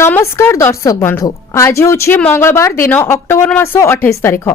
नमस्कार दर्शक बंधु आज हूँ मंगलवार दिन अक्टोबर मास 28 तारिख।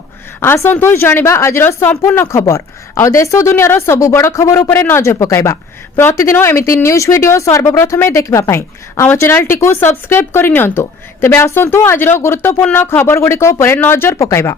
आसतु जानिबा आज संपूर्ण खबर और देश दुनियार सबु बड़ खबर उपरे नजर पकाइबा। प्रतिदिन एमिति न्यूज वीडियो सर्वप्रथमे देखिबा पई आम चैनल टी को सब्सक्राइब करि नियंतु। तेबे आसतु आज गुरुत्वपूर्ण खबर गुड़िक उपरे नजर पकाइबा।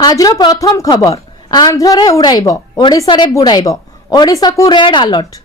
आज प्रथम खबर आंध्र रे उड़ाइबो ओडिसा रे बुड़ाइबो ओडिसा को रेड अलर्ट।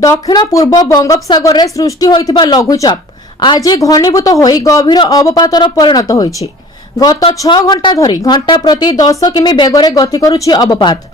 दक्षिण पूर्व बंगोपसागर रे सृष्टि होइथिबा लघुचाप आज घनीभूत होई गभीर अवपातर परिणत होइछि। गत 6 घंटा धरी घंटा प्रति 10 किमी बेगरे गति करुछि अवपात।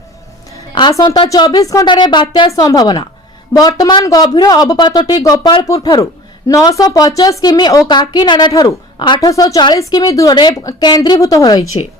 आसंता 24 घंटा रे बात्या संभावना। वर्तमान गभीर अवपातटी गोपालपुर ठारू 950 किमी और काकीनाडा ठारू 840 किमी दूर रे केंद्रीभूत होइछि।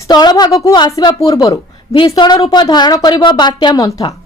स्थल भाग को आसिबा पूर्वरु भीषण रूप धारण करिबो बात्या मंथा।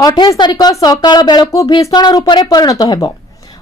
28 तारिख सकाळ बेलकु भीषण रूप रे परिणत हेबो।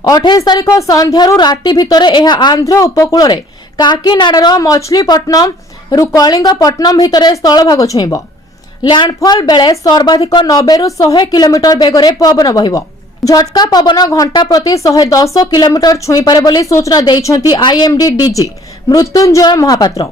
28 तारिख संध्यारू राति भितर यह आंध्र उपकूल रे काकीनाडार मछलीपट्टनम रु कलिंगपट्टनम भितर स्थल भाग छुईब। लैंडफॉल बेले सर्वाधिक 90 रु 100 किलोमीटर बेगरे पवन बहिब। झटका पवन घंटा प्रति 110 किलोमीटर छुई पारे बोली सूचना देइछंती आईएमडी डीजी मृत्युंजय महापात्र।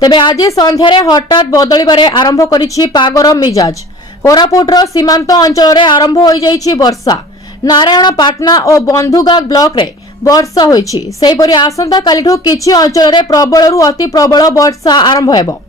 तेबे आज संध्यारे हठात बदलिबारे आरंभ करिछि पागर मिजाज। कोरापुटर सीमांत अंचल रे आरंभ होई जाइछि वर्षा। नारायणपाटना और बंधुगा ब्लॉक रे वर्षा होइछि। सेहिपरि आसंता कालिठु किछि अंचल रे प्रबलरु अति प्रबल वर्षा आरंभ हेबो।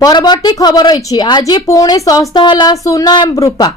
परवर्ती खबर रहिछि आज पुणी सस्ता हला सुना एवं रूपा।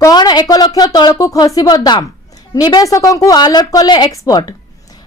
कोन 1 लाख तळकु खसिबो दाम निवेशकंकु अलर्ट कले एक्सपर्ट।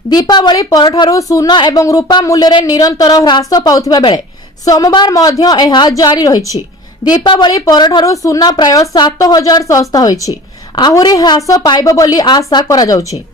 दीपावली परठारु सुना एवं रूपा मूल्य रे निरंतर ह्रास पाउथिबा बेले सोमवार मध्य एहा जारी रहिछि। दीपावली परठारु सुना प्राय 7000 सस्ता होइछि। आहुरी ह्रास पाइब बोली आशा करा जाउछि।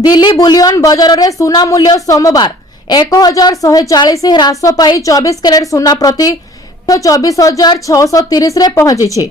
दिल्ली बुलियन बजार रे सुना मूल्य सोमवार 1140 ह्रास पाई 24 कैरेट सुना प्रति 24630 रे पहुंची।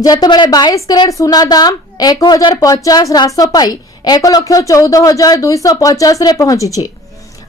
जेतेबेले 22 कैरेट सुना दाम 1050 ह्रास पाई 1,14,250 रे पहुंची।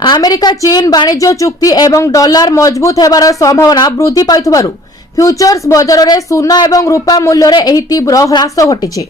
अमेरिका चीन वाणिज्य चुक्ति एवं डॉलर मजबूत हेबार संभावना वृद्धि पाइथबारु फ्यूचर्स बजार रे सुना एवं रूपा मूल्य रे एही तीव्र ह्रास घटिछि।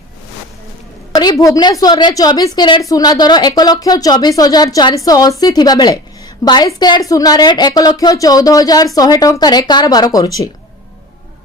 भुवनेश्वर रे 24 कैरेट सुना दर 1,24,480 थिबा बेले 22 कैरेट सुना रेट 1,14,100 टंका रे कारबार करुछि।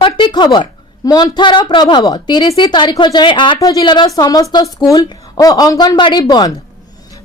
प्रति खबर मंथार प्रभाव 30 तारिख जाए 8 जिल्लार समस्त स्कूल और अंगनवाड़ी बंद।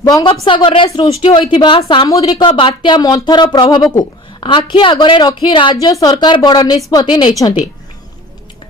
बंगोपसागर रे सृष्टि होइथिबा सामुद्रिक बात्या मंथार प्रभाव को आखि आगरे रखी राज्य सरकार बड़ निष्पत्ति नेइछंती।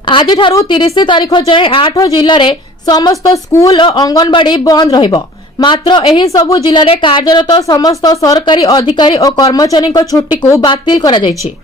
आज ठारू 30 तारिख जाए 8 जिल्ला रे समस्त स्कूल और अंगनवाड़ी बंद रहिबो। मात्र एही सबु जिल्ला रे कार्यरत समस्त सरकारी अधिकारी और कर्मचारी छुट्टी को बातिल करा जायछि।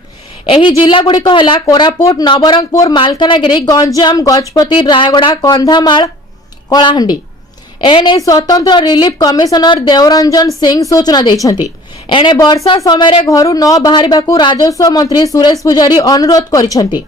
एही जिल्ला गुड़िक हैला कोरापुट, नवरंगपुर, मालकानगिरी, गंजाम, गजपति, रायगड़ा, कंधामाल, कलाहांडी। एने स्वतंत्र रिलीफ कमिशनर देवरंजन सिंह सूचना दैछंती। एने वर्षा समय रे घरु न बाहरिबाकू राजस्व मंत्री सुरेश पुजारी अनुरोध करिसंती।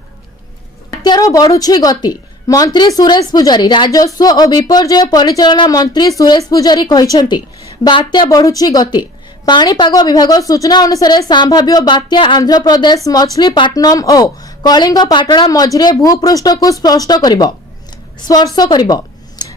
बात्यार बढ़ुछि गति मंत्री सुरेश पुजारी। राजस्व और विपर्यय परिचालना मंत्री सुरेश पुजारी कहिसंती बात्या बढ़ुछि गति। पाणीपाग विभाग सूचना अनुसार संभाव्य बात्या आंध्र प्रदेश मछलीपट्टनम और कलिंगपाटना मझिरे भूपृष्ठ को स्पर्श करिबो।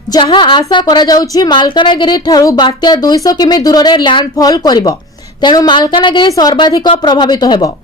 जहां आशा करा जाउछि मालकानगिरी ठारू बात्या 200 किमी दूर रे लैंडफॉल करिबो। तेणु मालकानगिरी सर्वाधिक प्रभावित हेबो।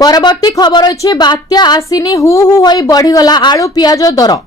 परवर्ती खबर अछि बात्या आसिनी हु हु होई बढ़ीगला आलू पियाज दर।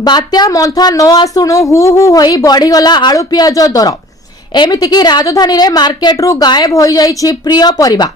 बात्या मंथा न आसुनु हु हु होई बढ़ीगला आलू पियाज दर। एमिति कि राजधानी रे मार्केट रु गायब होई जाइछि प्रिय परिबा।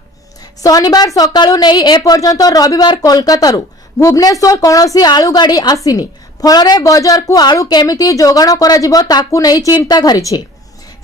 शनिवार सकाळु नै ए पर्यंत रविवार कोलकाता रु भुवनेश्वर कोनोसी आलू गाड़ी आसिनी। फलरे बजार को आलू केमिति जोगाण कराजिबो ताकू नै चिंता घारिछि।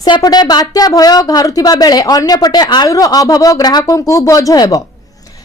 सेपटे बात्या भय घारुथिबा बेले अन्यपटे आलूर अभाव ग्राहकों को बोझ हेबो।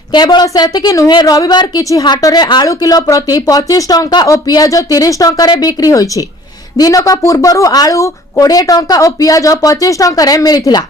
केवल सेतिकी नुहे रविवार किछि हाटरे आलू किलो प्रति 25 टंका और पियाज 30 टंका रे बिक्री होइछि। दिनक पूर्वरु आलू 20 टंका और पियाज 25 टंका रे मिलिथिला।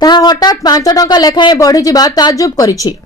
ताहा हठात 5 टंका लेखाए बढ़ी जिबा ताजुब करिछि।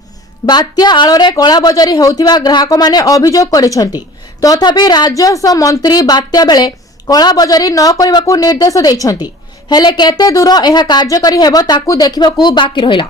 बात्या आलोरे कला बजारी होउथिबा ग्राहक माने अभियोग करिसंती। तथापि राजस्व मंत्री बात्या बेले कला बजारी न करबाकू निर्देश दैछंती। हेले केते दूर एहा कार्यकारी हेबो ताकू देखिबाकू बाकी रहिला।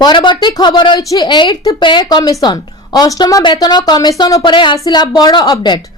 परवर्ती खबर रहिछि 8th पे कमिशन। अष्टम वेतन कमिशन उपरे आसिला बड़ अपडेट।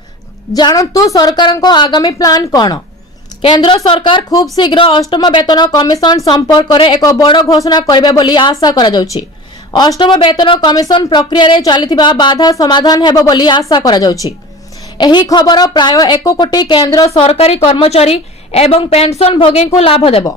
जानतु सरकारक आगामी प्लान कोन। केंद्र सरकार खूब शीघ्र अष्टम वेतन कमिशन संपर्क में एक बड़ घोषणा करेंगे बोली आशा करा जाउछि। अष्टम वेतन कमिशन प्रक्रिया रे चलिथिबा बाधा समाधान हेबो बोली आशा करा जाउछि। एही खबर प्राय 1 कोटी केंद्र सरकारी कर्मचारी एवं पेंशन भोगी को लाभ देबो,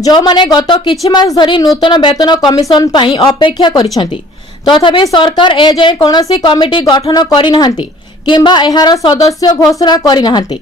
जो माने गत किछि मास धरी नूतन वेतन कमिशन पई अपेक्षा करिसेंती। तथापि सरकार एजाए कोनोसी कमिटी गठन करि नाहंती किंबा एहार सदस्य घोषणा करि नाहंती।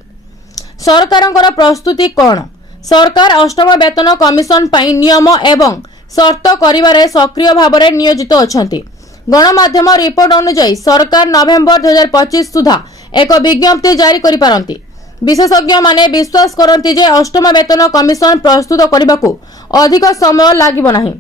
सरकारଙ୍କର प्रस्तुति कौन? सरकार अष्टम वेतन कमिशन पई नियम एवं शर्त करिवारे सक्रिय भावरे नियोजित अछंती। गणमाध्यम रिपोर्ट अनुसार सरकार नवेम्बर 2025 सुधा एक विज्ञप्ति जारी करि पारंती। विशेषज्ञ माने विश्वास करंती जे अष्टम वेतन कमिशन प्रस्तुत करबाकू अधिक समय लागिबो नाही,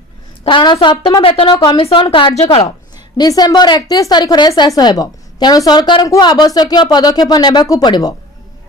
कारण सप्तम वेतन कमिशन कार्यकाल डिसेंबर 31 तारिख रे शेष हेबो। तेणु सरकार को आवश्यक पदक्षेप नेबाकू पड़िबो।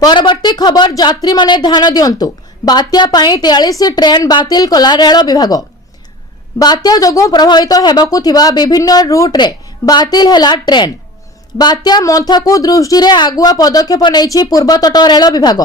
परवर्ती खबर यात्री माने ध्यान दियंतु। बात्या पाई 43 ट्रेन बातिल कला रेल विभाग। बात्या जोगु प्रभावित हेबाकू थिबा विभिन्न रूट रे बातिल हेला ट्रेन। बात्या मंथाकू दृष्टि रे आगुआ पदक्षेप नैछि पूर्वतट रेल विभाग।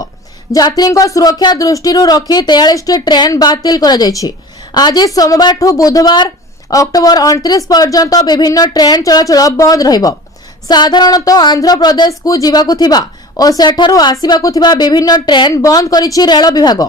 यात्रींको सुरक्षा दृष्टि रखी 43 ट्रेन बातिल करा जायछि। आज सोमवार ठू बुधवार अक्टोबर 29 पर्यंत विभिन्न ट्रेन चलाचल बंद रहिबो। साधारणतः आंध्र प्रदेश को जीवाकू थिबा और सेठारु आसिबाकू थिबा विभिन्न ट्रेन बंद करिछि रेल विभाग।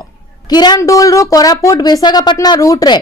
किरांडुल रु कोरापुट विशाखापट्टना रूट रे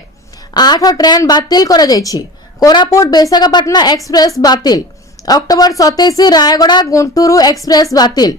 8 ट्रेन बातिल करा जायछि। कोरापुट विशाखापट्टना एक्सप्रेस बातिल। अक्टोबर 27 रायगड़ा गुंटूरु एक्सप्रेस बातिल।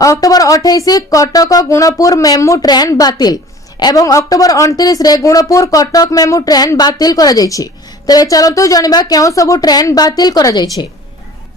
October 28 Cuttack Gunpur MEMU train बातिल एवं अक्टोबर 29 रे गुणपुर कटक मेमू ट्रेन बातिल करा जायछि। तबे चलतु जनिबा केउ सब ट्रेन बातिल करा जायछि।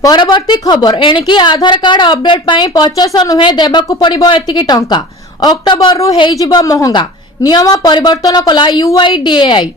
परवर्ती खबर एणिकी आधार कार्ड अपडेट पाई 50 नुहे देबाकू पड़िबो एतिकी टंका। अक्टोबर रु हेइजिबो महंगा। नियम परिवर्तन कला UIDAI।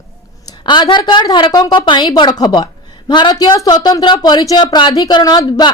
आधार कार्ड धारकों पाई बड़ खबर। भारतीय स्वतंत्र परिचय प्राधिकरण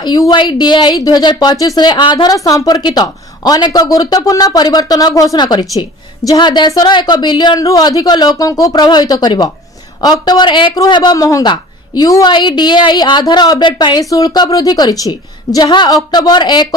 UIDAI 2025 रे आधार संपर्कित अनेक गुरुत्वपूर्ण परिवर्तन घोषणा करिछि, जहां देशर 1 बिलियन रु अधिक लोकों को प्रभावित करिबो। अक्टोबर 1 रु हेबो महंगा। UIDAI आधार अपडेट पाई शुल्क वृद्धि करिछि, जहां अक्टोबर 1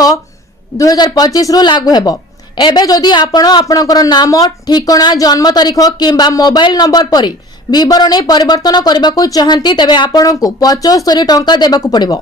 2025 रु लागू हेबो। एबे जदि आपण आपणकर नाम, ठिकाना, जन्म तारीख किंबा मोबाइल नंबर परी विवरणी परिवर्तन करबाकू चाहंती तेबे आपणकू 75 टंका देबाकू पड़िबो।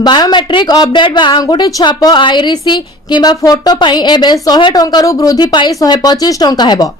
बायोमेट्रिक अपडेट बा अंगूठी छाप, आईरिसी किंबा फोटो पाई एबे 100 टंका रु वृद्धि पाई 125 टंका हेबो।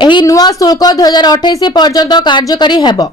एही नुआ शुल्क 2028 पर्यंत कार्यकारी हेबो।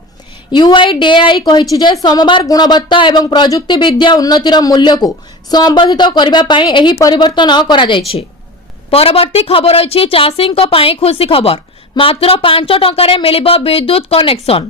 UIDAI कहिछि जे सोमवार गुणवत्ता एवं प्रजुक्ति विद्या उन्नतिर मूल्य को संबोधित करबा पाई एही परिवर्तन करा जायछि। परवर्ती खबर अछि चाषींको पाई खुशी खबर। मात्र 5 टंका रे मिलिबो विद्युत कनेक्शन।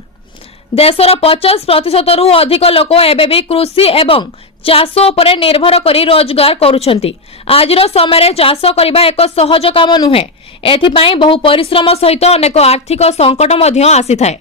देशर 50% रु अधिक लोक एबे भी कृषि एवं चाष उपरे निर्भर करी रोजगार करूछंती। आजिर समय चाष करबा एक सहज काम नुहे। एथिपाई बहु परिश्रम सहित अनेक आर्थिक संकट मध्य आसीथाय।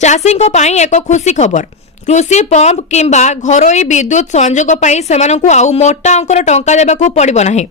चाषींको पाई एक खुशी खबर। कृषि पंप किंबा घरोई विद्युत संयोग पाई सेमानकु आउ मोटा अंकर टंका देबाकू पड़िबो नाही।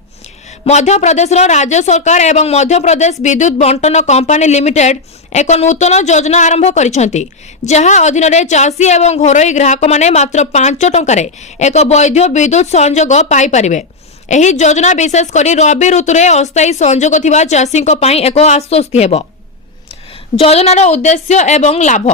मध्य प्रदेश राज्य सरकार एवं मध्य प्रदेश विद्युत बंटन कंपनी लिमिटेड एक नूतन योजना आरंभ करिसेंती, जहां अधीन रे चाषी एवं घरोई ग्राहक माने मात्र 5 टंका रे एक वैध विद्युत संयोग पाई परिबे। एही योजना विशेष करी रबी ऋतु रे अस्थायी संयोग थिबा चाषींको पाई एक आश्वस्ति हेबो। योजनार उद्देश्य एवं लाभ।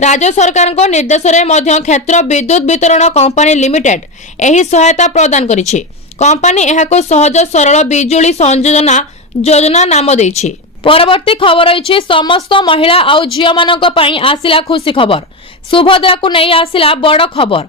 राज्य सरकार को निर्देश रे मध्य क्षेत्र विद्युत वितरण कंपनी लिमिटेड एही सहायता प्रदान करिछि। कंपनी एहाको सहज सरल बिजुली संयोजना योजना नाम देछि। परवर्ती खबर अछि समस्त महिला आउ झियो मानक पई आसिला खुशी खबर। सुभद्रा को नै आसिला बड़ खबर।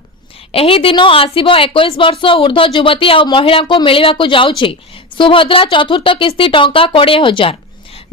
एही दिन आसीबो 21 वर्ष ऊर्ध्व युवती आउ महिला को मिलिबा को जाउछि सुभद्रा चतुर्थ किस्ती टंका 20,000।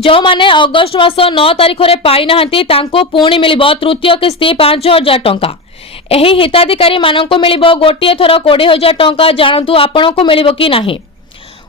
जो माने अगस्त मास 9 तारिख रे पाई नाहंती तांको पुणी मिलिबो तृतीय किस्ती 5,000 टंका। एही हिताधिकारी माननको मिलिबो गोटिए थर 20,000 टंका। जानतु आपनको मिलिबो कि नाही।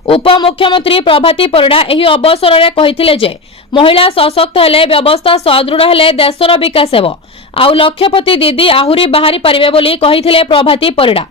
उपमुख्यमंत्री प्रभाती परिडा एही अवसर रे कहिथिले जे महिला सशक्त हेले व्यवस्था सदृढ़ हेले देशर विकास हेबो आउ लक्षपति दीदी आहुरी बाहरी परिबे बोली कहिथिले प्रभाती परिडा।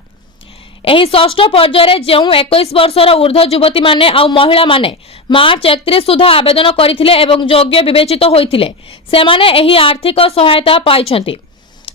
एही षष्ठ पर्याय जो 21 वर्षर ऊर्ध्व युवती माने आउ महिला माने मार्च 31 सुधा आवेदन करथिले एवं योग्य विवेचित होइथिले सेमाने एही आर्थिक सहायता पाइछंती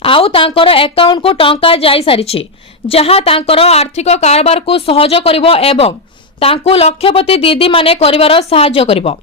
आउ तांकर अकाउंट को टंका जाई सारिछि, जहां तांकर आर्थिक कारोबार को सहज करिवो एवं तांको लक्षपति दीदी माने करिवार सहाय्य करिवो।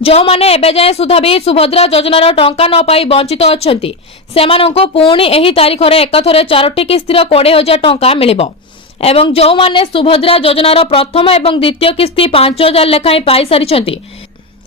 जो माने एबे जाए सुधा भी सुभद्रा योजनार टंका न पाई वंचित अछंती सेमानंको पुणी एही तारीख रे एकथरे 4टी किस्तीर 20,000 टंका मिलिबो एवं जो माने सुभद्रा योजनार प्रथम एवं द्वितीय किस्ती 5,000 लेखाई पाई सारिछंती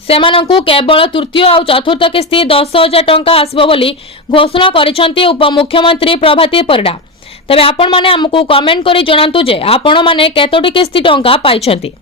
सेमानंको केवल तृतीय और चतुर्थ किस्ती 10,000 टंका आसबो बोली घोषणा करिसंती उपमुख्यमंत्री प्रभाती परिडा। तबे आपण माने हमकु कमेंट करी जणांतु जे आपण माने केतोटी किस्ती टंका पाइछंती।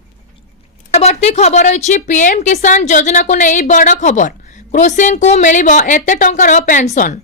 परवर्ती खबर रही पीएम किसान योजना को नहीं बड़ खबर कृषि को मिलिबो एते टंकार पेंशन।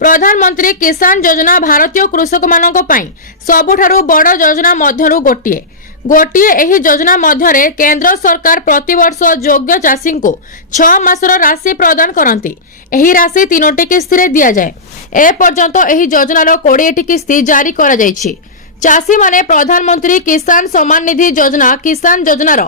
प्रधानमंत्री किसान योजना भारतीय कृषक मानक पई सबुठारु बड़ योजना मध्यरु गोटिए एही योजना मध्यरे केंद्र सरकार प्रतिवर्ष योग्य चाषी को 6 मासर राशि प्रदान करती। एही राशि 3टी किस्ती रे दिया जाए। ए पर्यंत एही योजनार 20टी किस्ती जारी करा जायछि। चाषी माने प्रधानमंत्री किसान सम्मान निधि योजना किसान योजनार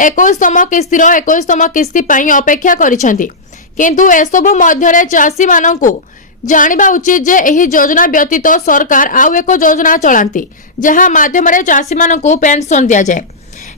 21तम किस्तीर 21तम किस्ती पई अपेक्षा करिसंती किंतु एसबु मध्यरे चाषी मानकु जानिबा उचित जे एही योजना व्यतीत सरकार आउ एक योजना चलांती जहा माध्यमरे चाषी मानकु पेंशन दिया जाए।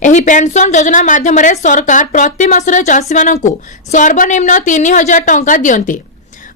एही पेंशन योजना माध्यमरे सरकार प्रति मासरे चाषी मानकु सर्वनिम्न 3,000 टंका दियंती।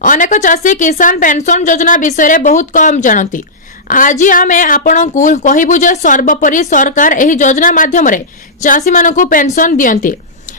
अनेक चाषी किसान पेंशन योजना विषय रे बहुत कम जानती। आज आमे आपनकु कहिबु जे सर्वोपरि सरकार एही योजना माध्यमरे चाषी मानकु पेंशन दियंती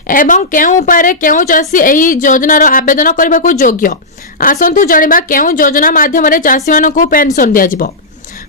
एवं केउ उपाय रे केउ चाषी एही योजनार आवेदन करबाकु योग्य आसंतु जानिबा केउ योजना माध्यमरे चाषी मानकु पेंशन दिया जिवो।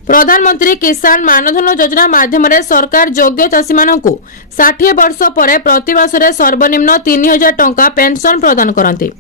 प्रधानमंत्री किसान मानधन योजना माध्यमरे सरकार योग्य चाषी मानकु 60 वर्ष परे प्रति मासरे सर्वनिम्न 3,000 टंका पेंशन प्रदान करंती।